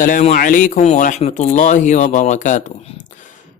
السلام علیکم ورحمۃ اللہ وبرکاتہ۔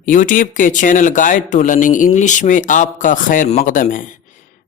یوٹیوب کے channel guide to learning English میں آپ کا خیر مقدم ہے۔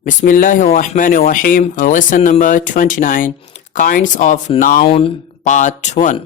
بسم اللہ الرحمن الرحیم۔ Lesson number 29 kinds of noun part 1،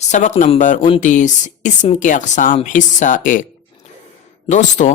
سبق نمبر 29، اسم کے اقسام، حصہ 1۔ دوستو،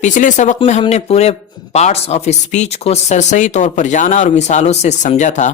پچھلے سبق میں ہم نے پورے پارٹس آف اسپیچ کو سرسری طور پر جانا اور مثالوں سے سمجھا تھا۔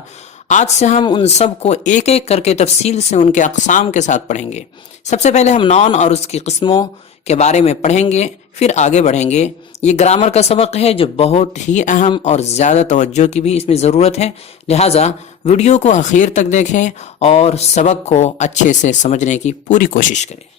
آج سے ہم ان سب کو ایک ایک کر کے تفصیل سے ان کے اقسام کے ساتھ پڑھیں گے۔ سب سے پہلے ہم ناؤن اور اس کی قسموں کے بارے میں پڑھیں گے، پھر آگے بڑھیں گے۔ یہ گرامر کا سبق ہے جو بہت ہی اہم اور زیادہ توجہ کی بھی اس میں ضرورت ہے، لہٰذا ویڈیو کو آخر تک دیکھیں اور سبق کو اچھے سے سمجھنے کی پوری کوشش کریں۔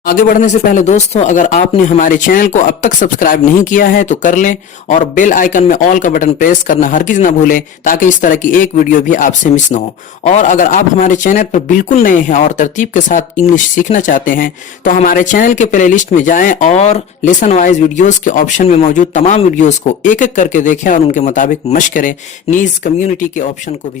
آگے بڑھنے سے پہلے دوستو، اگر آپ نے ہمارے چینل کو اب تک سبسکرائب نہیں کیا ہے تو کر لیں اور بیل آئیکن میں آل کا بٹن پریس کرنا ہرگز نہ بھولیں تاکہ اس طرح کی ایک ویڈیو بھی آپ سے مس نہ ہو۔ اور اگر آپ ہمارے چینل پر بالکل نئے ہیں اور ترتیب کے ساتھ انگلش سیکھنا چاہتے ہیں تو ہمارے چینل کے پلے لسٹ میں جائیں اور لیسن وائز ویڈیوز کے آپشن میں موجود تمام ویڈیوز کو ایک ایک کر کے دیکھیں اور ان کے مطابق مشق کریں۔ نیز کمیونٹی کے آپشن کو بھی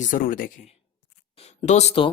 ضرور دیکھیں۔ دوستو،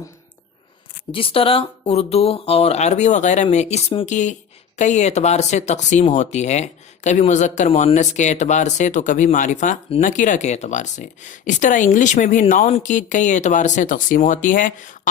جس طرح اردو اور عربی وغیرہ میں اسم کی کئی اعتبار سے تقسیم ہوتی ہے، کبھی مذکر مؤنث کے اعتبار سے تو کبھی معرفہ نکرہ کے اعتبار سے، اس طرح انگلش میں بھی ناؤن کی کئی اعتبار سے تقسیم ہوتی ہے۔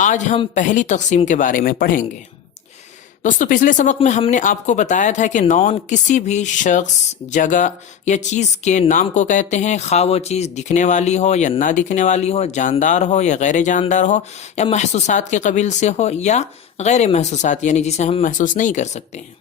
آج ہم پہلی تقسیم کے بارے میں پڑھیں گے۔ دوستو، پچھلے سبق میں ہم نے آپ کو بتایا تھا کہ ناؤن کسی بھی شخص، جگہ یا چیز کے نام کو کہتے ہیں، خواہ وہ چیز دکھنے والی ہو یا نہ دکھنے والی ہو، جاندار ہو یا غیر جاندار ہو، یا محسوسات کے قبیل سے ہو یا غیر محسوسات، یعنی جسے ہم محسوس نہیں کر سکتے ہیں۔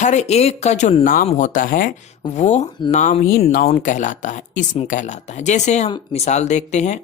ہر ایک کا جو نام ہوتا ہے وہ نام ہی ناؤن کہلاتا ہے، اسم کہلاتا ہے۔ جیسے ہم مثال دیکھتے ہیں،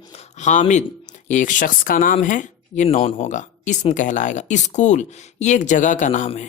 حامد یہ ایک شخص کا نام ہے، یہ ناؤن ہوگا، اسم کہلائے گا۔ اسکول یہ ایک جگہ کا نام ہے،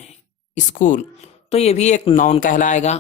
اسکول، تو یہ بھی ایک ناؤن کہلائے گا۔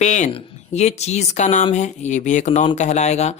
پین یہ چیز کا نام ہے، یہ بھی ایک ناؤن کہلائے گا۔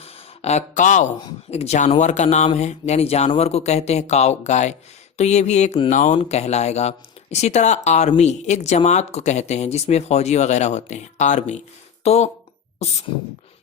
کاؤ ایک جانور کا نام ہے، یعنی جانور کو کہتے ہیں کاؤ، گائے، تو یہ بھی ایک ناؤن کہلائے گا۔ اسی طرح آرمی ایک جماعت کو کہتے ہیں جس میں فوجی وغیرہ ہوتے ہیں، آرمی، تو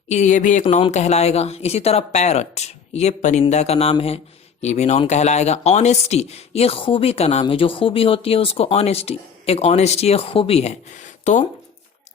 یہ بھی ایک ناؤن کہلائے گا۔ اسی طرح پیرٹ یہ پرندہ کا نام ہے، یہ بھی ناؤن کہلائے گا۔ آنیسٹی یہ خوبی کا نام ہے، جو خوبی ہوتی ہے اس کو آنیسٹی، ایک آنیسٹی ایک خوبی ہے، تو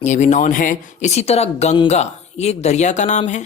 یہ بھی ناؤن ہے۔ اسی طرح گنگا یہ ایک دریا کا نام ہے،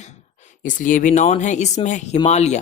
اس لیے بھی ناؤن ہے۔ اسم ہے ہمالیہ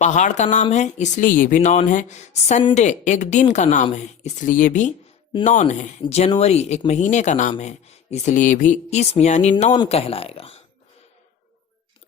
پہاڑ کا نام ہے، اس لیے یہ بھی ناؤن ہے۔ سنڈے ایک دن کا نام ہے، اس لیے یہ بھی ناؤن ہے۔ جنوری ایک مہینے کا نام ہے، اس لیے بھی اسم یعنی ناؤن کہلائے گا۔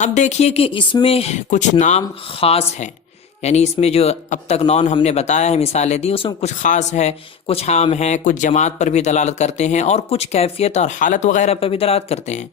اب دیکھیے کہ اس میں کچھ نام خاص ہیں، یعنی اس میں جو اب تک ناؤن ہم نے بتایا ہے، مثالیں دی، اس میں کچھ خاص ہے، کچھ عام ہے، کچھ جماعت پر بھی دلالت کرتے ہیں اور کچھ کیفیت اور حالت وغیرہ پر بھی دلالت کرتے ہیں۔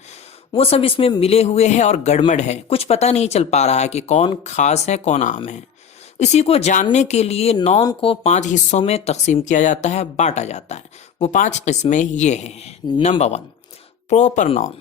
وہ سب اس میں ملے ہوئے ہیں اور گڑمڑ ہے، کچھ پتہ نہیں چل پا رہا ہے کہ کون خاص ہے کون عام ہے۔ اسی کو جاننے کے لیے ناؤن کو 5 حصوں میں تقسیم کیا جاتا ہے، بانٹا جاتا ہے۔ وہ 5 قسمیں یہ ہیں۔ Number 1 proper noun,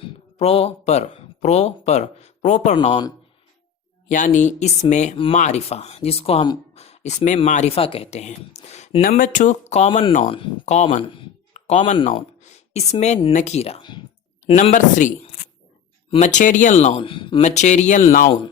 proper noun یعنی اس میں معرفہ، جس کو ہم اس میں معرفہ کہتے ہیں۔ نمبر 2 کامن ناؤن، کامن ناؤن، اس میں نکیرہ۔ نمبر 3 مٹیریل ناؤن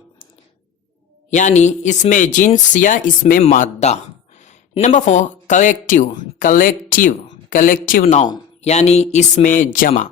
یعنی اس میں جنس یا اس میں مادہ۔ نمبر 4 کلیکٹیو ناؤن یعنی اس میں جمع۔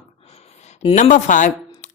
نمبر 5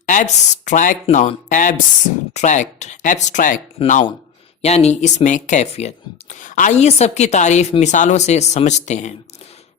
ایبسٹریکٹ ناؤن یعنی اس میں کیفیت۔ آئیے سب کی تعریف مثالوں سے سمجھتے ہیں۔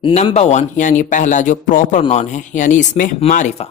نمبر 1 یعنی پہلا جو پراپر ناؤن ہے، یعنی اس میں معرفہ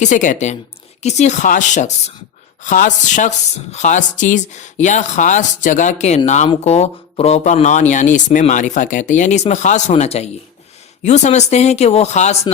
کسے کہتے ہیں؟ کسی خاص شخص، خاص چیز یا خاص جگہ کے نام کو پراپر ناؤن یعنی اس میں معرفہ کہتے ہیں، یعنی اس میں خاص ہونا چاہیے۔ یوں سمجھتے ہیں کہ وہ خاص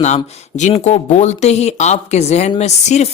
نام جن کو بولتے ہی آپ کے ذہن میں صرف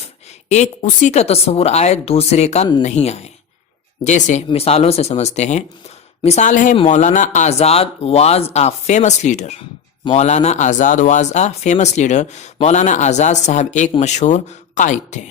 ایک اسی کا تصور آئے، دوسرے کا نہیں آئے۔ جیسے مثالوں سے سمجھتے ہیں۔ مثال ہے Maulana Azad was a famous leader. Maulana Azad صاحب ایک مشہور قائد تھے۔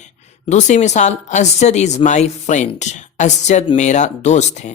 دوسری مثال Asjad is my friend, Asjad میرا دوست ہے۔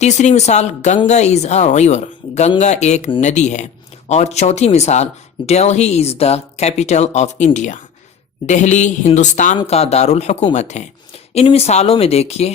تیسری مثال Ganga is a river, Ganga ایک ندی ہے۔ اور چوتھی مثال Delhi is the capital of India, Delhi Hindustan کا دارالحکومت ہے۔ ان مثالوں میں دیکھیے،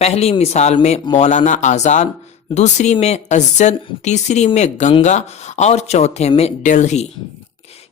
پہلی مثال میں مولانا آزاد دوسری میں ازد، تیسری میں گنگا اور چوتھے میں دلہی۔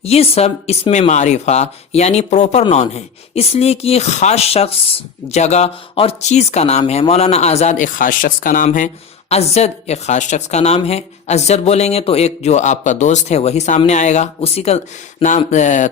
یہ سب اسم معرفہ یعنی پراپر نون ہے، اس لیے کہ یہ خاص شخص، جگہ اور چیز کا نام ہے۔ مولانا آزاد ایک خاص شخص کا نام ہے، ازد ایک خاص شخص کا نام ہے۔ ازد بولیں گے تو ایک جو آپ کا دوست ہے وہی سامنے آئے گا، اسی کا نام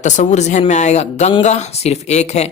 تصور ذہن میں آئے گا۔ گنگا صرف ایک ہے،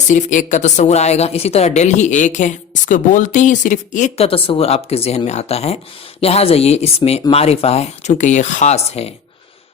صرف ایک کا تصور آئے گا۔ اسی طرح دلہی ایک ہے، اس کو بولتے ہی صرف ایک کا تصور آپ کے ذہن میں آتا ہے، لہٰذا یہ اس میں معرفہ ہے چونکہ یہ خاص ہے۔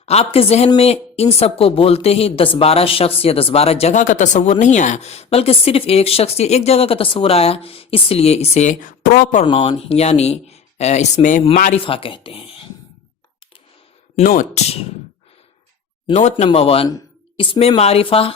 آپ کے ذہن میں ان سب کو بولتے ہی 10-12 شخص یا 10-12 جگہ کا تصور نہیں آیا، بلکہ صرف ایک شخص یا ایک جگہ کا تصور آیا، اس لیے اسے پراپر نون یعنی اس میں معرفہ کہتے ہیں۔ نوٹ نمبر 1، اس میں معرفہ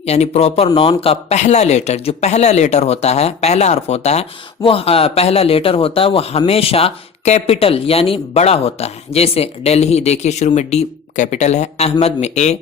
یعنی پراپر نون کا پہلا لیٹر، جو پہلا لیٹر ہوتا ہے، پہلا حرف ہوتا ہے، وہ پہلا لیٹر ہوتا ہے، وہ ہمیشہ کیپٹل یعنی بڑا ہوتا ہے۔ جیسے دلہی دیکھیے شروع میں ڈی کیپٹل ہے، احمد میں اے،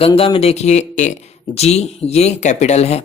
گنگا میں دیکھیے اے جی، یہ کیپٹل ہے۔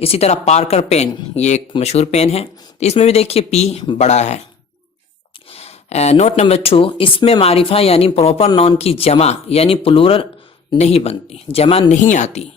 اسی طرح پارکر پین، یہ ایک مشہور پین ہے، تو اس میں بھی دیکھیے پی بڑا ہے۔ نوٹ نمبر 2، اس میں معرفہ یعنی پراپر نون کی جمع یعنی پلورل نہیں بنتی، جمع نہیں آتی،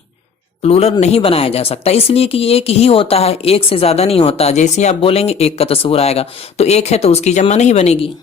پلورل نہیں بنایا جا سکتا، اس لیے کہ ایک ہی ہوتا ہے، ایک سے زیادہ نہیں ہوتا۔ جیسے آپ بولیں گے ایک کا تصور آئے گا، تو ایک ہے تو اس کی جمع نہیں بنے گی۔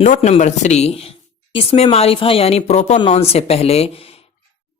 نوٹ نمبر 3، اس میں معرفہ یعنی پراپر نون سے پہلے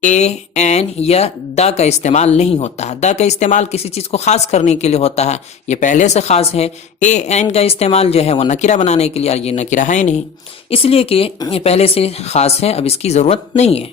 اے، این یا دا کا استعمال نہیں ہوتا ہے۔ دا کا استعمال کسی چیز کو خاص کرنے کے لیے ہوتا ہے، یہ پہلے سے خاص ہے۔ اے، این کا استعمال جو ہے وہ نکرہ بنانے کے لیے، اور یہ نکرہ ہے نہیں، اس لیے کہ یہ پہلے سے خاص ہے، اب اس کی ضرورت نہیں ہے۔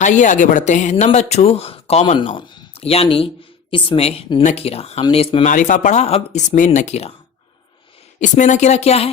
آئیے آگے بڑھتے ہیں۔ نمبر 2، کامن نون یعنی اس میں نکرہ۔ ہم نے اس میں معرفہ پڑھا، اب اس میں نکرہ۔ اس میں نکرہ کیا ہے؟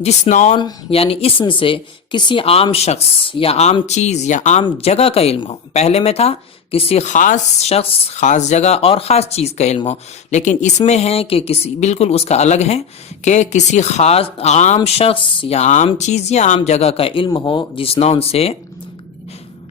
جس نون یعنی اسم سے کسی عام شخص یا عام چیز یا عام جگہ کا علم ہو۔ پہلے میں تھا کسی خاص شخص، خاص جگہ اور خاص چیز کا علم ہو، لیکن اس میں ہے کہ کسی بالکل اس کا الگ ہے کہ کسی خاص عام شخص یا عام چیز یا عام جگہ کا علم ہو جس نون سے،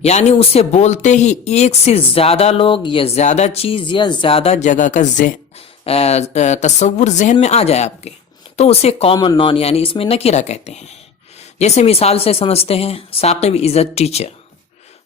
یعنی اسے بولتے ہی ایک سے زیادہ لوگ یا زیادہ چیز یا زیادہ جگہ کا تصور ذہن میں آ جائے آپ کے، تو اسے کامن نون یعنی اس میں نکرہ کہتے ہیں۔ جیسے مثال سے سمجھتے ہیں، Saqib is a teacher,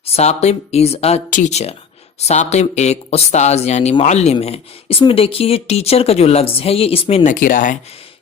Saqib is a teacher, Saqib ایک استاذ یعنی معلم ہے۔ اس میں دیکھیے یہ ٹیچر کا جو لفظ ہے یہ اس میں نکرہ ہے،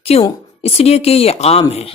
کیوں؟ اس لیے کہ یہ عام ہے،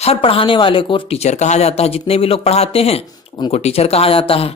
ہر پڑھانے والے کو ٹیچر کہا جاتا ہے، جتنے بھی لوگ پڑھاتے ہیں ان کو ٹیچر کہا جاتا ہے،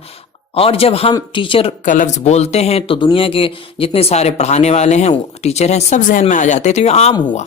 اور جب ہم ٹیچر کا لفظ بولتے ہیں تو دنیا کے جتنے سارے پڑھانے والے ہیں وہ ٹیچر ہیں، سب ذہن میں آ جاتے ہیں، تو یہ عام ہوا۔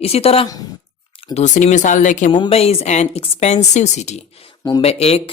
اسی طرح دوسری مثال دیکھیں، Mumbai is an expensive city, Mumbai ایک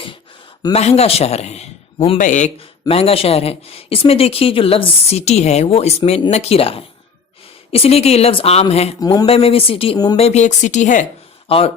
مہنگا شہر ہے، ممبئی ایک مہنگا شہر ہے۔ اس میں دیکھیے جو لفظ سٹی ہے وہ اس میں نکرہ ہے، اس لیے کہ یہ لفظ عام ہے۔ ممبئی میں بھی سٹی، ممبئی بھی ایک سٹی ہے، اور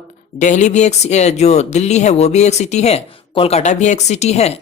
دہلی بھی ایک، جو دلی ہے وہ بھی ایک سٹی ہے، کولکاتہ بھی ایک سٹی ہے،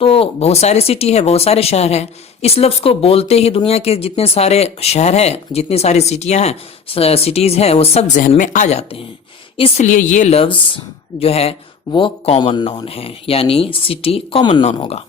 تو بہت سارے سٹی ہے، بہت سارے شہر ہیں۔ اس لفظ کو بولتے ہی دنیا کے جتنے سارے شہر ہیں، جتنی ساری سٹیاں ہیں، سٹیز ہیں، وہ سب ذہن میں آ جاتے ہیں۔ اس لیے یہ لفظ جو ہے وہ کامن نون ہے، یعنی سٹی کامن نون ہوگا۔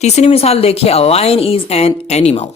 تیسری مثال دیکھیے، a lion is an animal،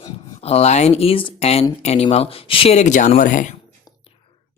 a lion is an animal، شیر ایک جانور ہے۔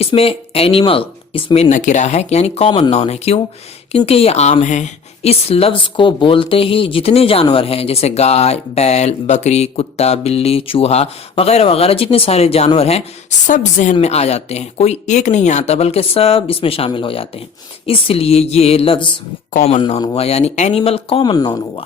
اس میں اینیمل اس میں نکرہ ہے یعنی کامن نون ہے، کیوں؟ کیونکہ یہ عام ہے۔ اس لفظ کو بولتے ہی جتنے جانور ہیں، جیسے گائے، بیل، بکری، کتا، بلی، چوہا وغیرہ وغیرہ، جتنے سارے جانور ہیں سب ذہن میں آ جاتے ہیں، کوئی ایک نہیں آتا بلکہ سب اس میں شامل ہو جاتے ہیں، اس لیے یہ لفظ کامن نون ہوا، یعنی اینیمل کامن نون ہوا۔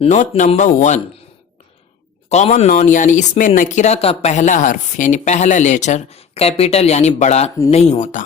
نوٹ نمبر 1، کامن نون یعنی اس میں نکرہ کا پہلا حرف یعنی پہلا لیٹر کیپٹل یعنی بڑا نہیں ہوتا۔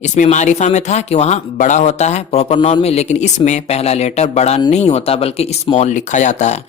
اس میں معرفہ میں تھا کہ وہاں بڑا ہوتا ہے پراپر نون میں، لیکن اس میں پہلا لیٹر بڑا نہیں ہوتا بلکہ اسمال لکھا جاتا ہے۔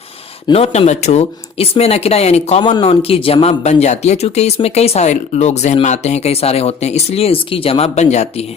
نوٹ نمبر 2، اس میں نکرہ یعنی کامن نون کی جمع بن جاتی ہے، چونکہ اس میں کئی سارے لوگ ذہن میں آتے ہیں، کئی سارے ہوتے ہیں، اس لیے اس کی جمع بن جاتی ہے۔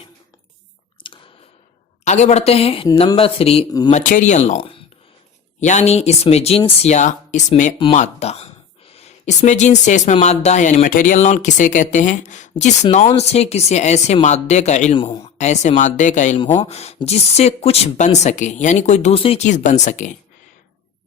آگے بڑھتے ہیں۔ نمبر 3، مٹیریل نون یعنی اس میں جنس یا اس میں مادہ۔ اس میں جنس یا اس میں مادہ یعنی مٹیریل نون کسے کہتے ہیں؟ جس نون سے کسی ایسے مادے کا علم ہو، ایسے مادے کا علم ہو جس سے کچھ بن سکے، یعنی کوئی دوسری چیز بن سکے۔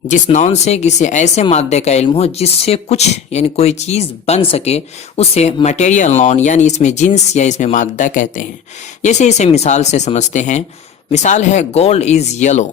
جس نون سے کسی ایسے مادے کا علم ہو جس سے کچھ یعنی کوئی چیز بن سکے اسے مٹیریل نون یعنی اس میں جنس یا اس میں مادہ کہتے ہیں. جیسے اسے مثال سے سمجھتے ہیں. مثال ہے gold is yellow.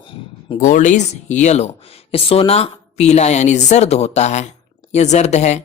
Gold is yellow. یہ سونا پیلا یعنی زرد ہوتا ہے، یہ زرد ہے.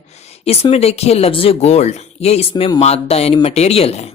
اس میں دیکھیے لفظ گولڈ یہ اس میں مادہ یعنی مٹیریل ہے.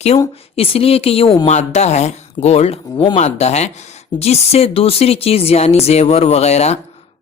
کیوں؟ اس لیے کہ یہ وہ مادہ ہے، گولڈ وہ مادہ ہے جس سے دوسری چیز یعنی زیور وغیرہ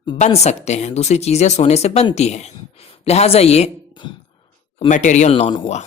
بن سکتے ہیں. دوسری چیزیں سونے سے بنتی ہیں، لہٰذا یہ میٹیریل نون ہوا.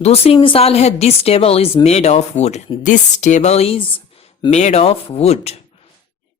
دوسری مثال ہے this table is made of wood. This table is made of wood.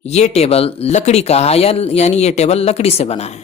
یہ ٹیبل لکڑی کا ہے یعنی یہ ٹیبل لکڑی سے بنا ہے.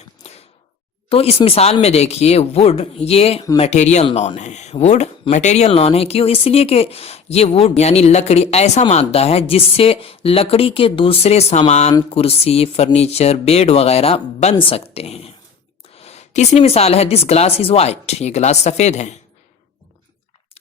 تو اس مثال میں دیکھیے ووڈ یہ میٹیریل نون ہے. ووڈ میٹیریل نون ہے. کیوں؟ اس لیے کہ یہ ووڈ یعنی لکڑی ایسا مادہ ہے جس سے لکڑی کے دوسرے سامان کرسی، فرنیچر، بیڈ وغیرہ بن سکتے ہیں. تیسری مثال ہے دس گلاس از وائٹ. یہ گلاس سفید ہے.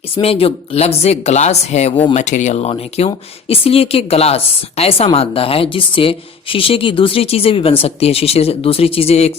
اس میں جو لفظ گلاس ہے وہ میٹیریل نون ہے. کیوں؟ اس لیے کہ گلاس ایسا مادہ ہے جس سے شیشے کی دوسری چیزیں بھی بن سکتی ہے. شیشے سے دوسری چیزیں ایک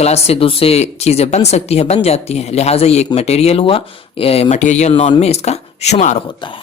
گلاس سے دوسری چیزیں بن سکتی ہے، بن جاتی ہیں، لہٰذا یہ ایک میٹیریل ہوا. میٹیریل نون میں اس کا شمار ہوتا ہے.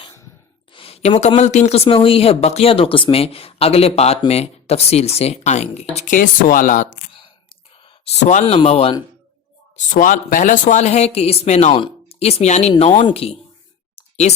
یہ مکمل 3 قسمیں ہوئی ہے. بقیہ 2 قسمیں اگلے پارٹ میں تفصیل سے آئیں گی. آج کے سوالات. سوال نمبر 1. پہلا سوال ہے کہ اس میں نون، اسم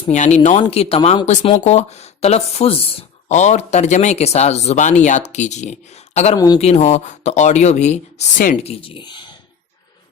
یعنی نون کی تمام قسموں کو تلفظ اور ترجمے کے ساتھ زبانی یاد کیجیے. اگر ممکن ہو تو آڈیو بھی سینڈ کیجیے.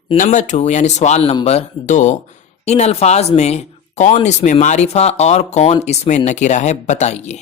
نمبر 2 یعنی سوال نمبر 2. ان الفاظ میں کون اس میں معرفہ اور کون اس میں نکرہ ہے بتائیے.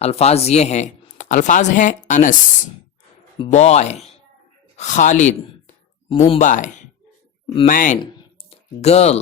الفاظ یہ ہیں. الفاظ ہے انس، بوائے، خالد، ممبئی، مین، گرل،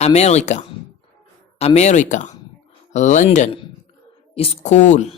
امریکہ، لندن، اسکول،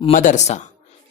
مدرسہ.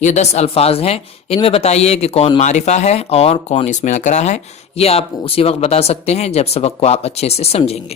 یہ 10 الفاظ ہیں. ان میں بتائیے کہ کون معرفہ ہے اور کون اس میں نکرہ ہے. یہ آپ اسی وقت بتا سکتے ہیں جب سبق کو آپ اچھے سے سمجھیں گے.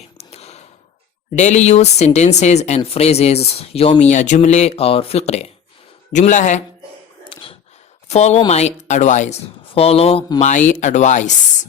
Daily use sentences and phrases, یومیہ جملے اور فقرے. جملہ ہے follow my advice. Follow my advice.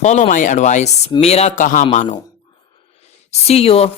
Follow my advice. میرا کہا مانو. See your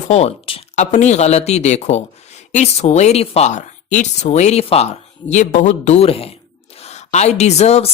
fault. اپنی غلطی دیکھو. It's very far. یہ بہت دور ہے. I deserve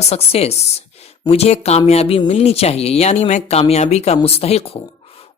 success. مجھے کامیابی ملنی چاہیے یعنی میں کامیابی کا مستحق ہوں.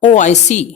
او آئی سی.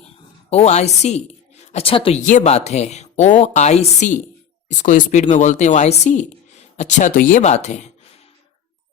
اچھا تو یہ بات ہے. او آئی سی. اس کو اسپیڈ میں بولتے ہیں او آئی سی. اچھا تو یہ بات ہے.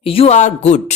You are good.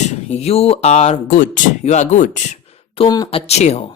تم اچھے ہو.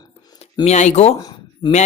may I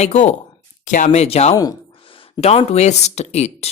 go. کیا میں جاؤں. Don't waste it.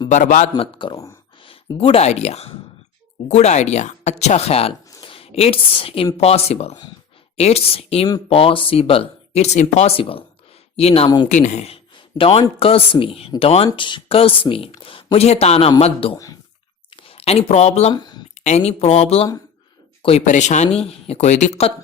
برباد مت کرو. Good idea. اچھا خیال. It's impossible. یہ ناممکن ہے. Don't curse me. مجھے تانا مت دو. Any problem. کوئی پریشانی یا کوئی دقت.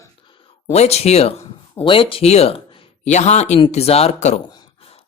Wait here. یہاں انتظار کرو.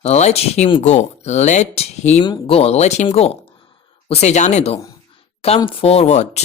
Let him go. اسے جانے دو. Come forward.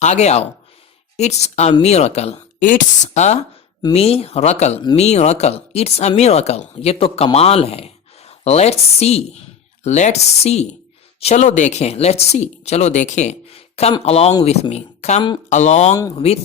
آگے آؤ. It's a miracle. یہ تو کمال ہے. Let's see. چلو دیکھیں. کم along with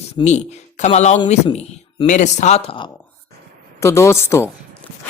me. میرے ساتھ آؤ. تو دوستو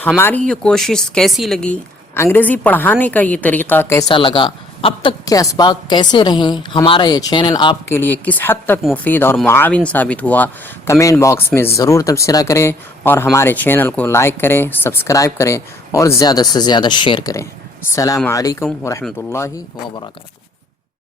ہماری یہ کوشش کیسی لگی، انگریزی پڑھانے کا یہ طریقہ کیسا لگا، اب تک کے اسباق کیسے رہیں، ہمارا یہ چینل آپ کے لیے کس حد تک مفید اور معاون ثابت ہوا، کمنٹ باکس میں ضرور تبصرہ کریں اور ہمارے چینل کو لائک کریں، سبسکرائب کریں اور زیادہ سے زیادہ شیئر کریں. السلام علیکم ورحمۃ اللہ وبرکاتہ.